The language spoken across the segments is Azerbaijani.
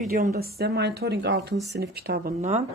Videomda size Monitoring 6. sınıf kitabından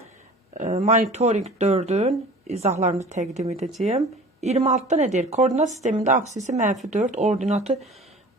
Monitoring 4'ün izahlarını təqdim edəcəyim. 26'da nedir? Koordinat sistemində absisi -4, ordinatı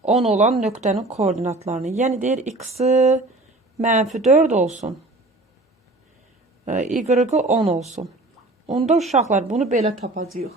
10 olan nöqtənin koordinatlarını. Yəni deyir x-i -4 olsun. Y-i 10 olsun. Onda uşaqlar bunu belə tapacağıq.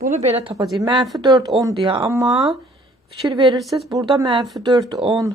Bunu belə tapacağıq. -4 10 deyə, amma fikir verirsiniz, burada -4 10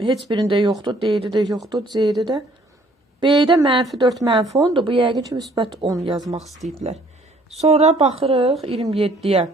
heç birində yoxdur. D-də də yoxdur, C-də də. B-də -4 -10'dur. Bu yəqin ki müsbət 10 yazmaq istəyiblər. Sonra baxırıq 27-yə.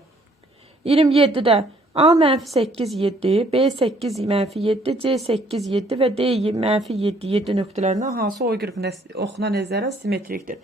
27-də A -8 7, B 8 -7, C 8 7 və D -7 7 nöqtələrindən hansı oy qrupu oxuna nəzərən simmetrikdir.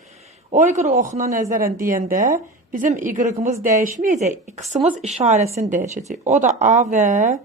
Oy qrupu oxuna nəzərən deyəndə bizim y-ımız dəyişməyəcək, x-ımız işarəsini dəyişəcək. O da A və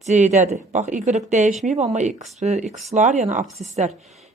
C-dədir. Bax, y dəyişməyib, amma x-lar, yəni absislər.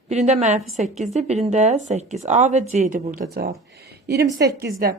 Birində -8'dir, birində 8. A və C-dir burada cavab. 28'də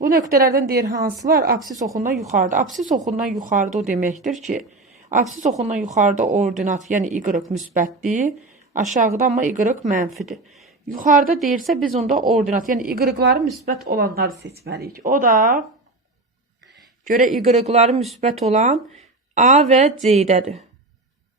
bu nöqtələrdən deyir hansılar absis oxundan yuxarıda. Absis oxundan yuxarıda o deməkdir ki, absis oxundan yuxarıda ordinat, yəni y müsbətdir. Aşağıda amma y mənfidir. Yuxarıda deyirsə biz onda ordinat, yəni y-ları müsbət olanları seçməliyik. O da görə y-ları müsbət olan A və C-dədir.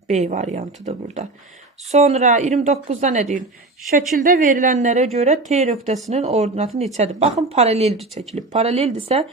B variantıdır burada. Sonra 29'da nə deyir? Şəkildə verilənlərə görə T nöqtəsinin ordinatı neçədir? Baxın, paraleldir çəkilib. Paraleldirsə,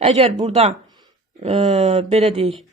əgər burada belə deyək,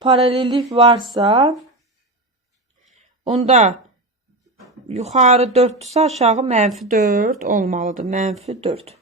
paralellik varsa, onda yuxarı 4'dürsə aşağı -4 olmalıdır. -4.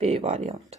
B variantı.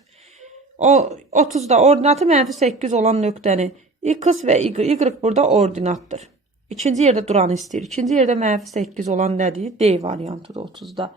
O 30'da ordinatı -8 olan nöqtəni x və y burada ordinatdır. İkinci yerdə duranı istəyir. İkinci yerdə -8 olan nədir? D variantıdır 30'da.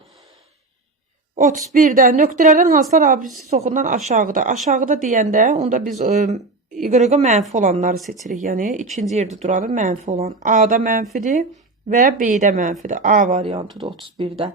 31'də nöqtələrdən hansılar absis oxundan aşağıda? Aşağıda deyəndə onda biz y-ı mənfi olanları seçirik. Yəni ikinci yerdə duranı mənfi olan. A-da mənfidir və B-də mənfidir. A variantıdır 31'də.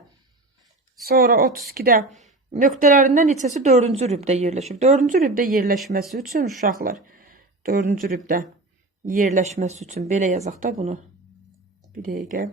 Sonra 32'də nöqtələrindən neçəsi 4-cü rübdə yerləşib? 4-cü rübdə yerləşməsi üçün uşaqlar 4-cü rübdə yerləşməsi üçün belə yazaq da bunu. Bir dəqiqə.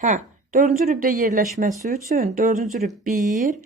Hə, 4-cü rübdə yerləşməsi üçün 4-cü rüb 1,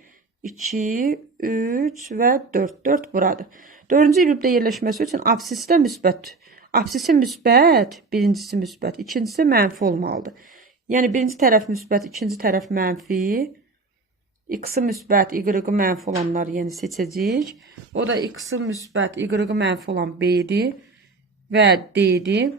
2, 3 və 4. 4 buradır. 4-cü rübdə yerləşməsi üçün absisi də müsbət. Absisi müsbət, birincisi müsbət, ikincisi mənfi olmalıdır. Yəni birinci tərəf müsbət, ikinci tərəf mənfi. X-i müsbət, y-ı mənfi olanları yəni seçəcəyik. O da x-i müsbət, y-ı mənfi olan B-dir və D-dir.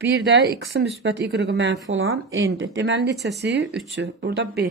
Bir də x-i müsbət, y-ı mənfi olan N-dir. Deməli neçəsi? 3'ü. Burada B.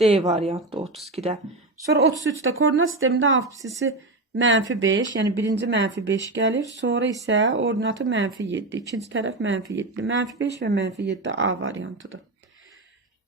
D variantdır 32'də. Sonra 33'də koordinat sistemində absisi -5, yəni birinci -5 gəlir. Sonra isə ordinatı -7. İkinci tərəf -7. -5 və -7 A variantıdır.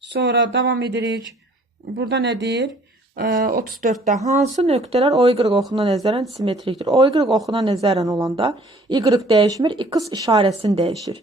Sonra davam edirik. Burada nədir? 34'də hansı nöqtələr o-y oxuna nəzərən simmetrikdir? O-y oxuna nəzərən olanda y dəyişmir, x işarəsini dəyişir.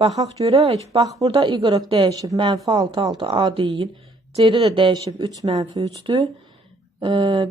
Baxaq görək. Bax, burada y dəyişib. -6 6 A deyil. C-də də dəyişib 3 -3'dür.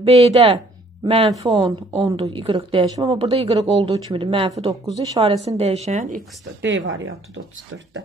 B-də -10 10'dur. Y dəyişib. Amma burada y olduğu kimidir. -9'dur. İşarəsini dəyişən x-dir. D variantıdır 34'də.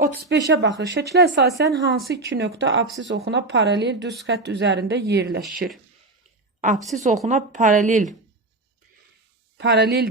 35'ə baxır. Şəklə əsasən hansı iki nöqtə absis oxuna paralel düz xətt üzərində yerləşir? Absis oxuna paralel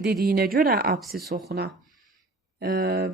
dediyinə görə absis oxuna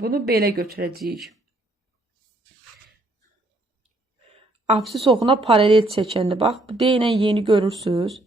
bunu belə götürəcəyik. Absis oxuna paralel çəkəndə bax, D ilə Y-ni görürsünüz.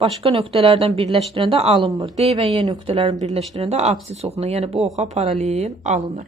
Başqa nöqtələrdən birləşdirəndə alınmır. D və Y nöqtələrini birləşdirəndə absis oxuna, yəni bu oxa paralel alınır.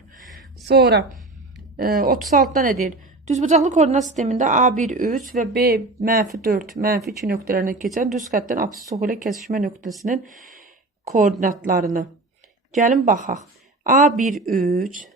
Sonra 36'da nə deyir? Düzbucaqlı koordinat sistemində A1 3 və B -4 -2 nöqtələrinə keçən düz xətdən absis oxu ilə kəsişmə nöqtəsinin koordinatlarını. Gəlin baxaq. A1 3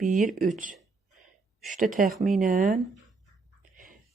1 3 3'də təxminən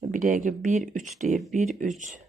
bir dəqiqə 1 3 deyir. 1 3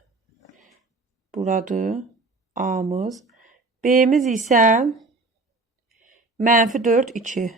buradır A'mız. B'miz isə -4 2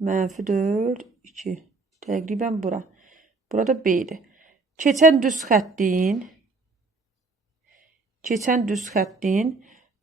-4 2 təqribən bura. Burada B'dir. Keçən düz xəttin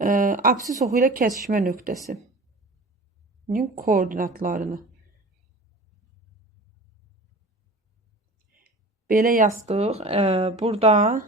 Absis oxu ilə kəsişmə nöqtəsinin koordinatlarını belə yazdıq. Burada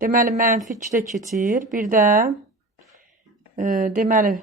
deməli mənfi 2-də keçir. Bir də deməli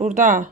burada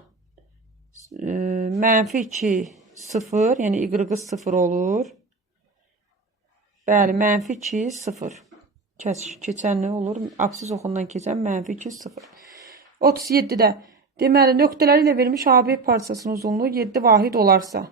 mənfi 2 0, yəni y 0 olur. Bəli, mənfi 2 0. Keçən nə olur? Absis oxundan keçən mənfi 2 0. 37-də deməli nöqtələri ilə verilmiş AB parçasının uzunluğu 7 vahid olarsa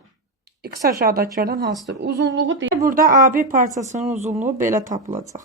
x aşağıdakilərdən hansıdır? Uzunluğu deyil. Burada AB parçasının uzunluğu belə tapılacaq.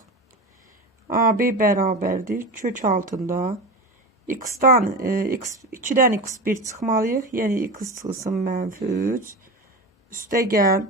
AB bərabərdir kök altında x-dan x2-dən x1 çıxmalıyıq. Yəni x çıxsın mənfi 3. Üstə gəl.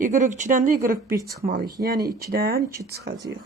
Y2-dən də y1 çıxmalıyıq. Yəni 2-dən 2 çıxacaq.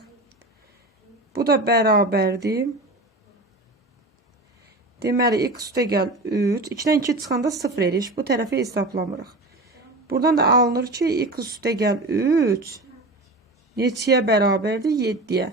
Bu da bərabərdir. Deməli x üstə gəl 3. 2-dən 2 çıxanda 0 edir. Bu tərəfi hesablamırıq. Buradan da alınır ki x üstə gəl 3 neçəyə bərabərdir? 7-yə.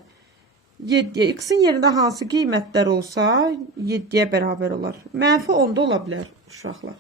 7-yə. X-in yerində hansı qiymətlər olsa 7-yə bərabər olar. Mənfi 10-da ola bilər uşaqlar.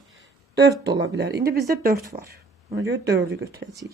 4 də ola bilər. İndi bizdə 4 var. Ona görə 4-ü götürəcəyik.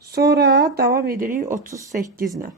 Sonra davam edirik 38-lə.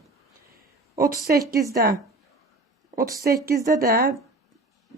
38-də də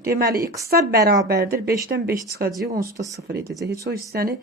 deməli x-lar bərabərdir. 5-dən 5 çıxacaq, onsuz da 0 edəcək. Heç o hissəni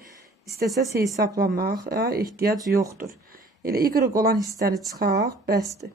istəsəz hesablamaq ehtiyac yoxdur. Elə y olan hissəni çıxaq, bəsdir.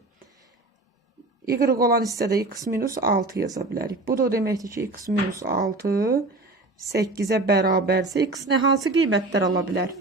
Y olan hissədə x minus 6 yaza bilərik. Bu da o deməkdir ki, x minus 6 8-ə bərabərsə, x nə hansı qiymətlər ala bilər?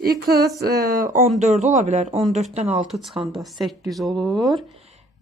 X 14 ola bilər. 14-dən 6 çıxanda 8 olur.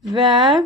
Və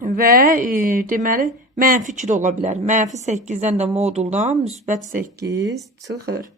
deməli mənfi 2 də ola bilər. Mənfi 8-dən də moduldan müsbət 8 çıxır.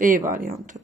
B variantı.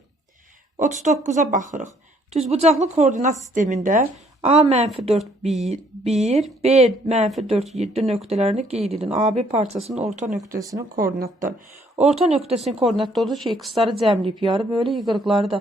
39-a baxırıq. Düzbucaqlı koordinat sistemində A mənfi 4 1, B mənfi 4 7 nöqtələrini qeyd edin. AB parçasının orta nöqtəsinin koordinatları. Orta nöqtəsinin koordinatları odur ki, x-ları cəmləyib yarı bölü, y-ları da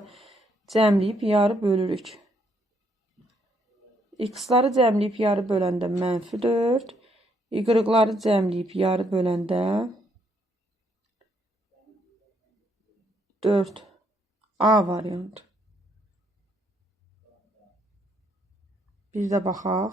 cəmləyib yarı bölürük. X-ları cəmləyib yarı böləndə mənfi 4, y-ları cəmləyib yarı böləndə 4. A variantı. Bir də baxaq.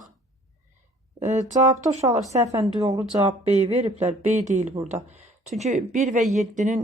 Cavabda uşaqlar səhvən doğru cavab B veriblər. B deyil burada. Çünki 1 və 7-nin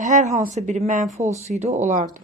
hər hansı biri mənfi olsaydı olardı.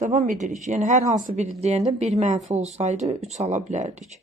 Davam edirik. Yəni hər hansı biri deyəndə 1 mənfi olsaydı 3 ala bilərdik.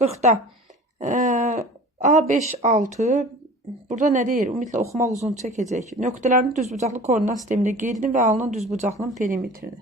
40-da A5 6 burada nə deyir? Ümumiyyətlə oxumaq uzun çəkəcək. Nöqtələrini düzbucaqlı koordinat sistemində qeyd edin və alınan düzbucaqlının perimetrini.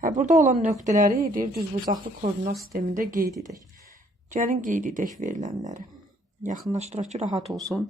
Burada olan nöqtələri deyir, düzbucaqlı koordinat sistemində qeyd edək. Gəlin qeyd edək verilənləri. Yaxınlaşdıraq ki, rahat olsun.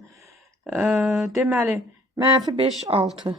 Deməli, mənfi 5 6.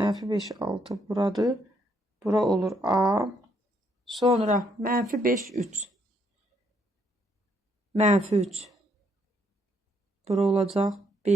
Mənfi 5 6 buradır. Bura olur A. Sonra mənfi 5 3. Mənfi 3. Bura olacaq B.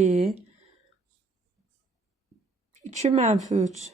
2 mənfi 3.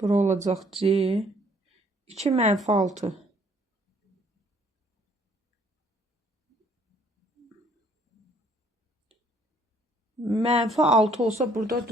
Bura olacaq C. 2 mənfi 6. Mənfi 6 olsa burada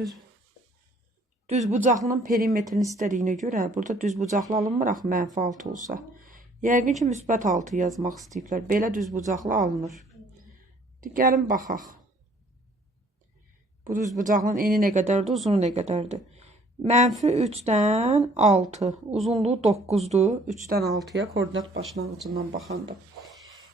düzbucaqlının perimetrini istədiyinə görə burada düzbucaqlı alınmıraq mənfi 6 olsa. Yəqin ki, müsbət 6 yazmaq istəyiblər. Belə düzbucaqlı alınır. Gəlin baxaq. Bu düzbucaqlının eni nə qədərdir, uzunu nə qədərdir? Mənfi 3-dən 6. Uzunluğu 9-dur. 3-dən 6-ya koordinat başlanğıcından baxanda.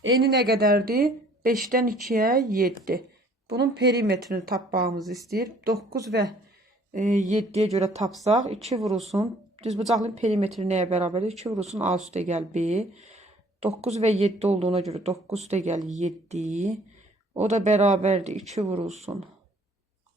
Eni nə qədərdir? 5-dən 2-yə 7. Bunun perimetrini tapmağımızı istəyir. 9 və 7-yə görə tapsaq 2 vurulsun. Düzbucaqlının perimetri nəyə bərabərdir? 2 vurulsun A üstə gəl B. 9 və 7 olduğuna görə 9 üstə gəl 7. O da bərabərdir. 2 vurulsun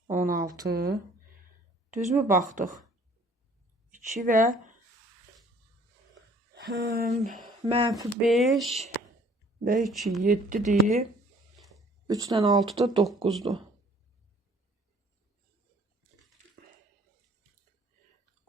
16. Düzmü baxdıq? 2 və mənfi 5 və 2 7-dir. 3-dən 6 da 9-dur.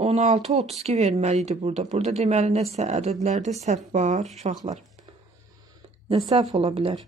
16-32 verməliydi burada. Burada deməli nəsə ədədlərdə səhv var uşaqlar. Nə səhv ola bilər?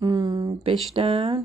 5-dən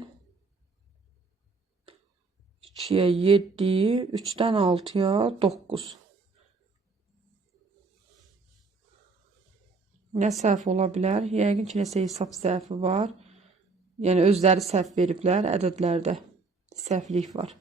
2-yə 7, 3-dən 6-ya 9. Nə səhv ola bilər? Yəqin ki, nəsə hesab səhvi var. Yəni özləri səhv veriblər ədədlərdə. Səhvlik var.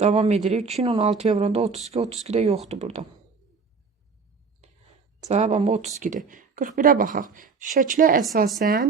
Davam edirik. 2-nin 16-ya vuranda 32, 32 də yoxdur burada. Cavab amma 32-dir. 41-ə baxaq. Şəklə əsasən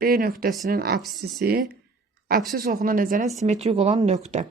B nöqtəsinin apsis oxuna nəzərən simmetrik olan nöqtə.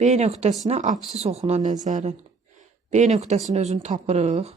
B nöqtəsinə apsis oxuna nəzərən. B nöqtəsinin özünü tapırıq.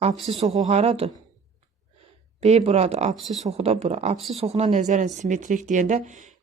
Apsis oxu haradır? B buradır. Apsis oxu da bura. Apsis oxuna nəzərən simmetrik deyəndə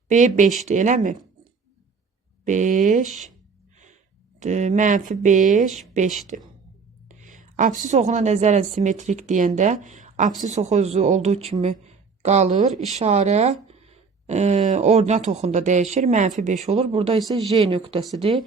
B 5-dir, eləmi? 5 mənfi 5 5'dir. Apsis oxuna nəzərən simmetrik deyəndə apsis oxu özü olduğu kimi qalır. İşarə ordinat oxunda dəyişir. Mənfi 5 olur. Burada isə J nöqtəsidir.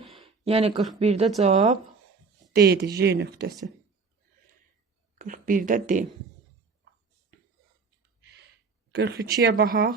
Yəni 41-də cavab D'dir. J nöqtəsi. 41-də D. 42-yə baxaq.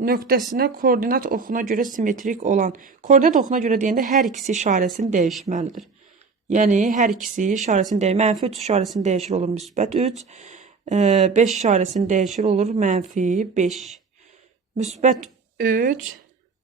Nöqtəsinə koordinat oxuna görə simmetrik olan. Koordinat oxuna görə deyəndə hər ikisi işarəsini dəyişməlidir. Yəni hər ikisi işarəsini dəyişir. Mənfi 3 işarəsini dəyişir olur müsbət 3. 5 işarəsini dəyişir olur mənfi 5. Müsbət 3.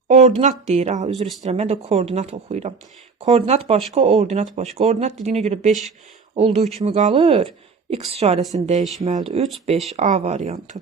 Ordinat deyir. Üzr istəyirəm. Mən də koordinat oxuyuram. Koordinat başqa, ordinat başqa. Ordinat dediyinə görə 5 olduğu kimi qalır. X işarəsini dəyişməlidir. 3, 5. A variantı.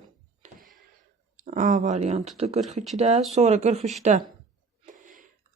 A variantıdır 42-də. Sonra 43-də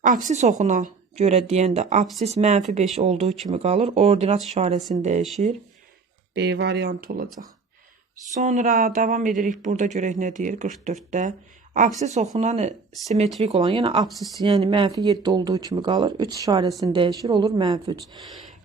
apsis oxuna görə deyəndə apsis mənfi 5 olduğu kimi qalır. Ordinat işarəsini dəyişir. B variantı olacaq. Sonra davam edirik. Burada görək nə deyir 44-də. Apsis oxuna simmetrik olan, yəni apsis yəni mənfi 7 olduğu kimi qalır. 3 işarəsini dəyişir. Olur mənfi 3.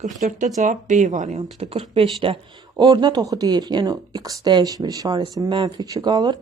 44-də cavab B variantıdır. 45-də ordinat oxu deyir. Yəni X dəyişmir işarəsi. Mənfi 2 qalır.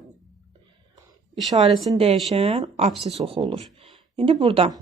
İşarəsini dəyişən apsis oxu olur. İndi burada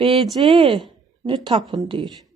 BC-ni tapın deyir.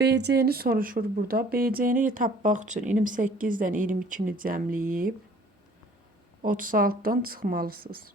BC-ni soruşur burada. BC-ni tapmaq üçün 28-dən 22-ni cəmləyib 36-dan çıxmalısınız.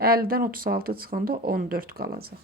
50-dən 36 çıxanda 14 qalacaq.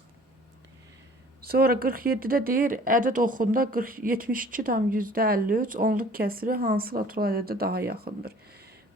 Sonra 47-də deyir, ədəd oxunda 72,53 onluq kəsiri hansı natural ədədə daha yaxındır?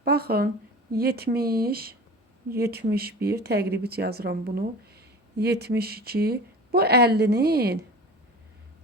Baxın, 70, 71, təqribit yazıram bunu. 72, bu 50-nin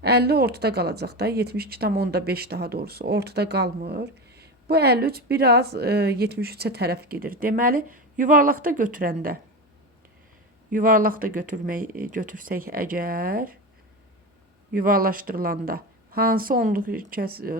50 ortada qalacaq da. 72,5 daha doğrusu ortada qalmır. Bu 53 biraz 73-ə tərəf gedir. Deməli, yuvarlaqda götürəndə, yuvarlaqda götürsək əgər, yuvarlaşdırılanda hansı onluq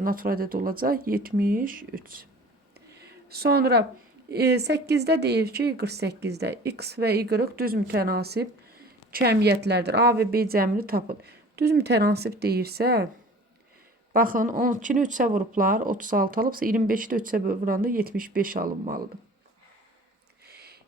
natural ədəd olacaq? 73. Sonra 8-də deyir ki, 48-də X və Y düz mütənasib cəmiyyətlərdir. A və B cəmini tapın. Düz mütənasib deyirsə, baxın, 12-ni 3-ə vurublar, 36 alıbsa, 25-i də 3-ə vuranda 75 alınmalıdır.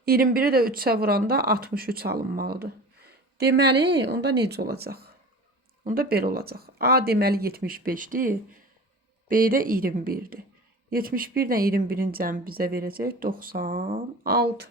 21-i də 3-ə vuranda 63 alınmalıdır. Deməli, onda necə olacaq? Onda belə olacaq. A deməli 75-dir, B də 21-dir. 71-dən 21-in cəmi bizə verəcək 96.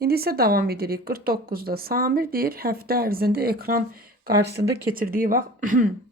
İndi isə davam edirik. 49-da Samir deyir, həftə ərzində ekran qarşısında keçirdiyi vaxt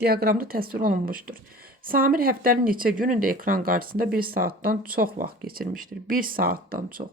diaqramda təsvir olunmuşdur. Samir həftənin neçə günündə ekran qarşısında 1 saatdan çox vaxt keçirmişdir. 1 saatdan çox.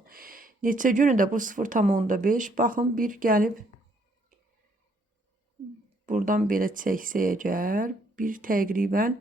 Neçə günündə bu 0,5. Baxın, bir gəlib buradan belə çəksək əgər, bir təqribən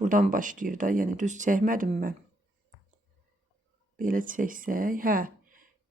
buradan başlayır da, yəni düz çəkmədim mən. Belə çəksək, hə.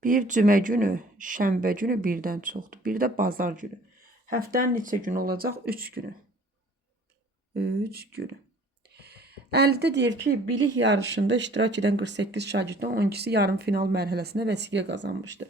Bir cümə günü, şənbə günü birdən çoxdur. Bir də bazar günü. Həftənin neçə günü olacaq? 3 günü. 3 günü. 50-də deyir ki, bilik yarışında iştirak edən 48 şagirddən 12-si yarım final mərhələsində vəsiqə qazanmışdır.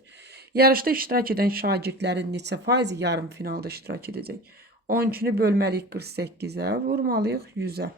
Yarışda iştirak edən şagirdlərin neçə faizi yarım finalda iştirak edəcək? 12-ni bölməliyik 48-ə, vurmalıyıq 100-ə.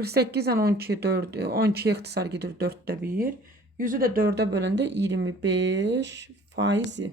48-dən 12-yə ixtisar gedir 4-də 1. 100-ü də 4-ə böləndə 25 faizi.